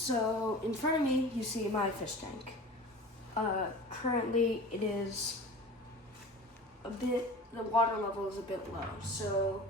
So in front of me, you see my fish tank. Currently, it is the water level is a bit low. So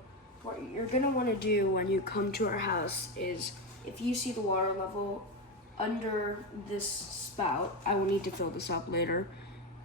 what you're gonna want to do when you come to our house is, if you see the water level under this spout, I will need to fill this up later.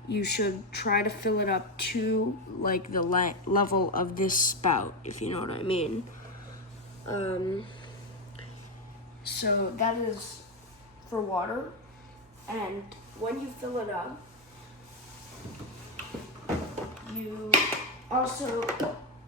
You should try to fill it up to like the level of this spout, if you know what I mean. So that is for water. And when you fill it up, you also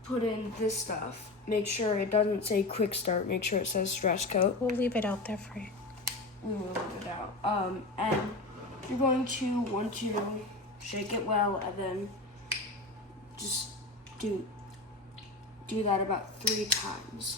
put in this stuff. Make sure it doesn't say quick start. Make sure it says stress coat. We'll leave it out there for you. We will leave it out. And you're going to want to shake it well, and then just do that about 3 times.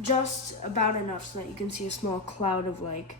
Just about enough so that you can see a small cloud of like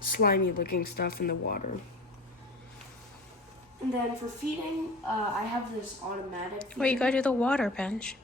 slimy looking stuff in the water. And then for feeding, I have this automatic feeder. Wait, you gotta do the water bench.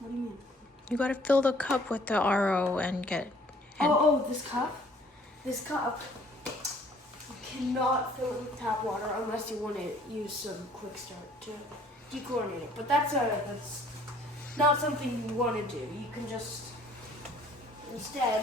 What do you mean? You gotta fill the cup with the RO and get. Oh, this cup? This cup, you cannot fill it with tap water unless you want to use some quick start to dechlorinate it. But that's not something you want to do. You can just instead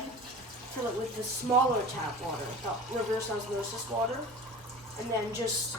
fill it with the smaller tap water, the reverse osmosis water, and then just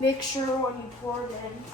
make sure when you pour it in,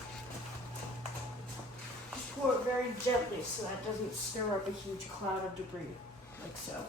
just pour it very gently so that it doesn't stir up a huge cloud of debris, like so.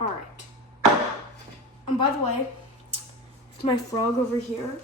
Alright. And by the way, if my frog over here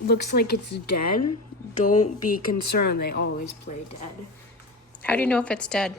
looks like it's dead, don't be concerned. They always play dead. How do you know if it's dead?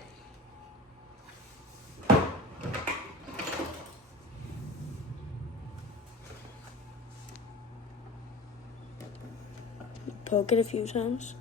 Poke it a few times.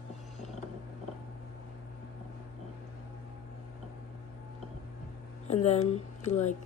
And then you like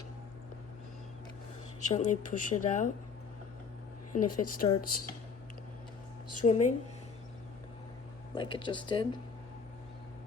gently push it out. And if it starts swimming, like it just did,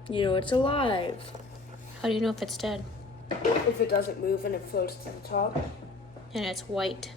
you know it's alive. How do you know if it's dead? If it doesn't move and it floats to the top. And it's white.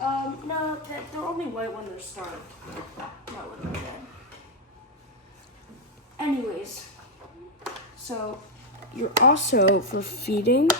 No, they're only white when they're starved, not when they're dead. Anyways, so you're also, for feeding,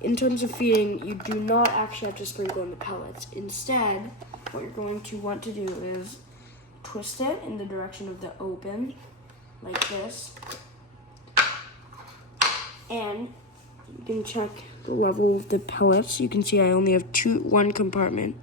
in terms of feeding, you do not actually have to sprinkle in the pellets. Instead, what you're going to want to do is twist it in the direction of the open, like this. And you can check the level of the pellets. You can see I only have one compartment,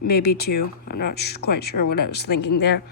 maybe 2. I'm not quite sure what I was thinking there.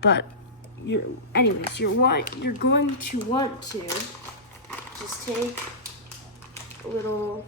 But you're going to want to just take a little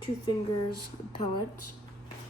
2 fingers of pellets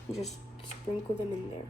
and just sprinkle them in there.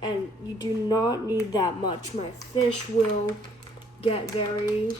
And you do not need that much. My fish will get very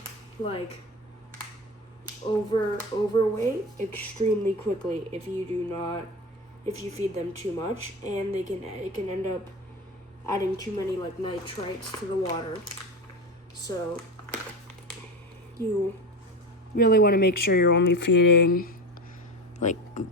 overweight extremely quickly if you feed them too much, and it can end up adding too many nitrites to the water. So you really want to make sure you're only feeding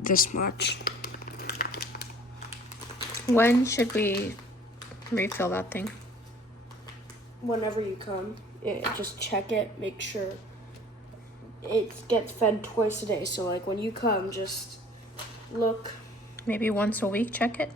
this much. When should we refill that thing? Whenever you come, just check it, make sure it gets fed twice a day. So when you come, just look. Maybe once a week, check it?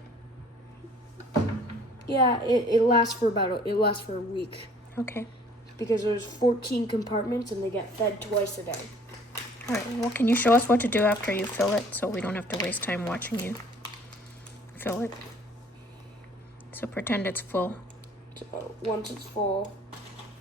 Yeah, it lasts for a week. Okay. Because there's 14 compartments and they get fed twice a day. All right, well, can you show us what to do after you fill it so we don't have to waste time watching you fill it? So pretend it's full. So once it's full,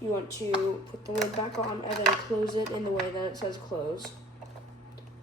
you want to put the lid back on and then close it in the way that it says close.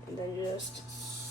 And then just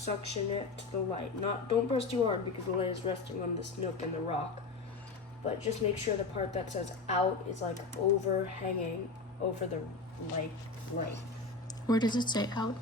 suction it to the light. Don't press too hard because the light is resting on this nook in the rock. but just make sure the part that says out is like overhanging over the light. Where does it say out?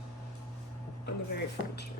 On the very front here.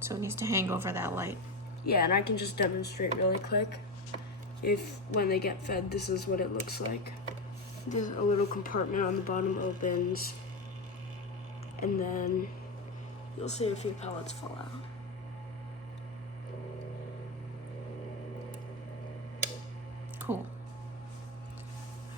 So it needs to hang over that light. Yeah, and I can just demonstrate really quick. If when they get fed, this is what it looks like. There's a little compartment on the bottom opens, and then you'll see a few pellets fall out. Cool.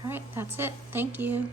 All right, that's it. Thank you.